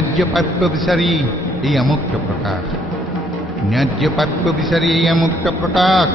ন্যায্য প্রাপ্য বিচারি এয়া মুক্ত প্রকাশ, ন্যায্য প্রাপ্য বিচারি এয়া মুক্ত প্রকাশ।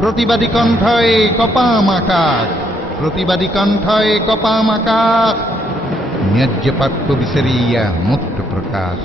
প্রতিবাদী কণ্ঠয়ে কপাম আকাশ, প্রতিবাদী কণ্ঠয়ে কপাম আকাশ, ন্যায্য প্রাপ্য বিচারি ইয়া মুক্ত প্রকাশ।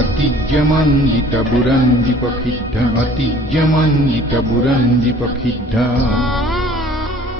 অতিজ্যমণ্ডিত বুরঞ্জি প্রক্ষিদ্ধ, অতিজ্যমণ্ডিত বুরঞ্জি প্রক্ষিদ্ধ,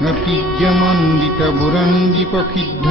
অতিজ্যমণ্ডিত বুরঞ্জি প্রক্ষিদ্ধ।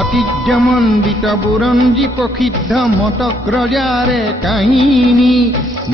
অতিজ্যমণ্ডিত বুরঞ্জি প্রক্ষিদ্ধ, মতগ্রজারে কাহিনী,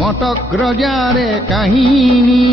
মতগ্রজারে কাহিনী।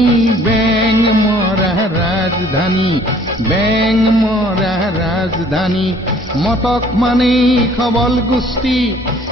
ব্যাং মরা রাজধানী, ব্যাং মরা রাজধানী। মতক মানে খবল গোষ্ঠী,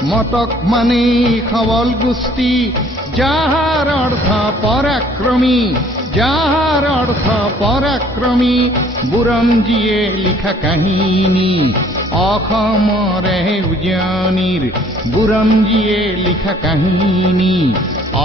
মতক মানে খবল গোষ্ঠী। যাহার অর্থ পরাক্রমী, যাহার অর্থ পরাক্রমী। বুরঞ্জিয়ে লিখা কাহিনী অসমরে উজানিৰ, বুৰঞ্জীয়ে লিখা কাহিনী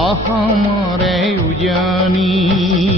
অসমৰে উজানিৰ।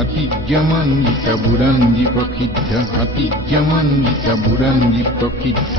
অতিজ্যমণ্ডিত বুৰঞ্জী প্ৰসিদ্ধ, অতিজ্যমণ্ডিত বুৰঞ্জী প্ৰসিদ্ধ।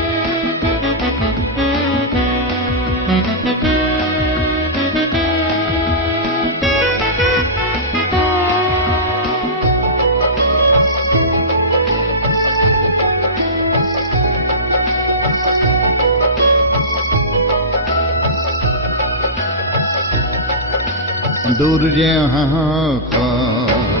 দুৰ্জে হাহাকাৰ,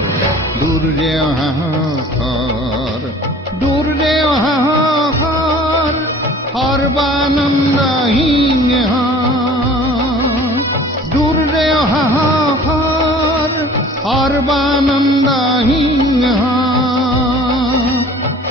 দুৰ্জে হাহাকাৰ, দুৰ্জে হাহাকাৰ। সৰ্বানন্দহীন দুৰ্জে হাহাকাৰ, সৰ্বানন্দহীন।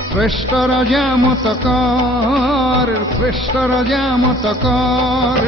শ্ৰেষ্ঠ ৰাজা মতকৰ, শ্ৰেষ্ঠ ৰাজা মতকৰ।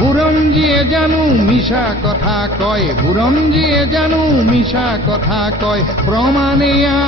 বুৰঞ্জীয়ে জানো মিছা কথা কয়, বুৰঞ্জীয়ে জানো মিছা কথা কয়। প্ৰমাণেয়া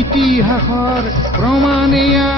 ইতিহাসৰ, প্ৰমাণেয়া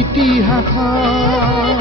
ইতিহাসৰ।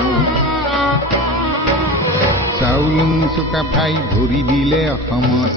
চাউলুং চুকাফাই ভৰি দিলে অসমত,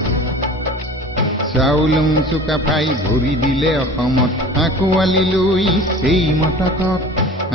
চাউলুং চুকাফাই ভৰি দিলে অসমত। আঁকোৱালি লৈ এই মতকক,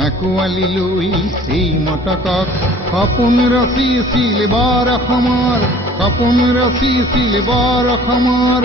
আঁকোৱালি লৈ এই মতকক। সপোন ৰচিছিল বৰ অসমৰ, সপোন ৰচিছিল বৰ অসমৰ।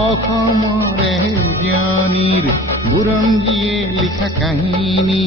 অসমৰে উজানিৰ বুৰঞ্জীয়ে লিখা কাহিনী,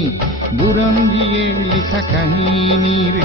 বুৰঞ্জীয়ে লিখা কাহিনীৰ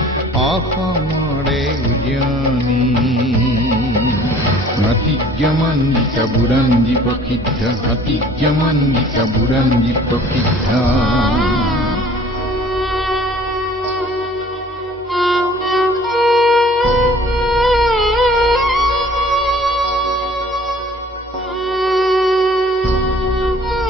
অসমৰে উজানি। অতিজ্যমণ্ডিত বুৰঞ্জী প্ৰসিদ্ধ, অতিজ্যমণ্ডিত বুৰঞ্জী প্ৰসিদ্ধ।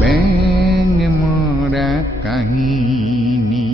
ব্যাং মৰা কাহিনী,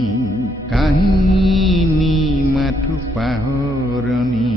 কাহিনী মাথো পাহৰণী।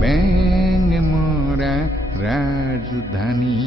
ব্যাং মৰা ৰাজধানী,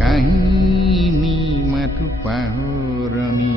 কাহিনী মাথো পাহৰণী।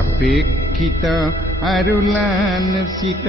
আপেক্ষিত আৰু লাঞ্ছিত,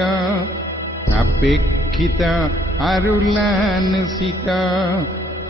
আপেক্ষিত আৰু লাঞ্ছিত।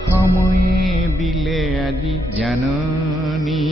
সময়ে দিলে আজি জাননী,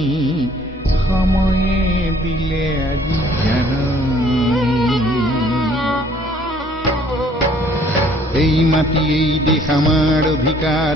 সময়ে দিলে আজি জাননী। এই মাটি এই দেশ আমার অধিকার,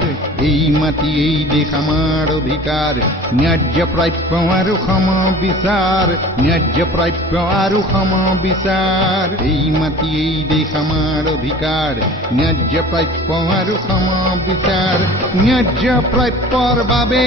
এই মাটি এই দেশ আমার অধিকার। ন্যায্য প্রাপ্য আৰু সম বিচাৰ, ন্যায্য প্ৰাপ্য আৰু সম বিচাৰ। এই মাটি এই দেশ আমাৰ অধিকাৰ, ন্যায্য প্ৰাপ্য আৰু সম বিচাৰ। ন্যায্য প্ৰাপ্যৰ বাবে,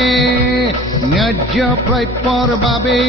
ন্যায্য প্ৰাপ্যৰ বাবে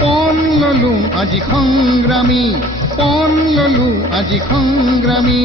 পণ ললো আজি সংগ্ৰামী, পণ ললো আজি সংগ্ৰামী।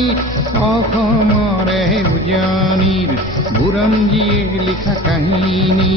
অসমৰে উজানিৰ বুৰঞ্জীয়ে লিখা কাহিনী,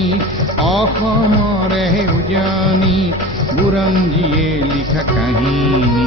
অসমৰে উজানি বুৰঞ্জীয়ে লিখা কাহিনী।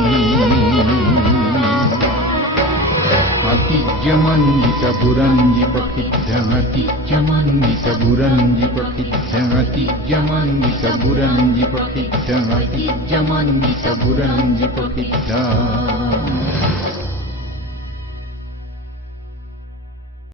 ঐতিহ্যমণ্ডিত বুৰঞ্জী প্ৰসিদ্ধ, ঐতিহ্যমণ্ডিত বুৰঞ্জী প্ৰসিদ্ধ, ঐতিহ্যমণ্ডিত বুৰঞ্জী প্ৰসিদ্ধ, ঐতিহ্যমণ্ডিত বুৰঞ্জী প্ৰসিদ্ধ।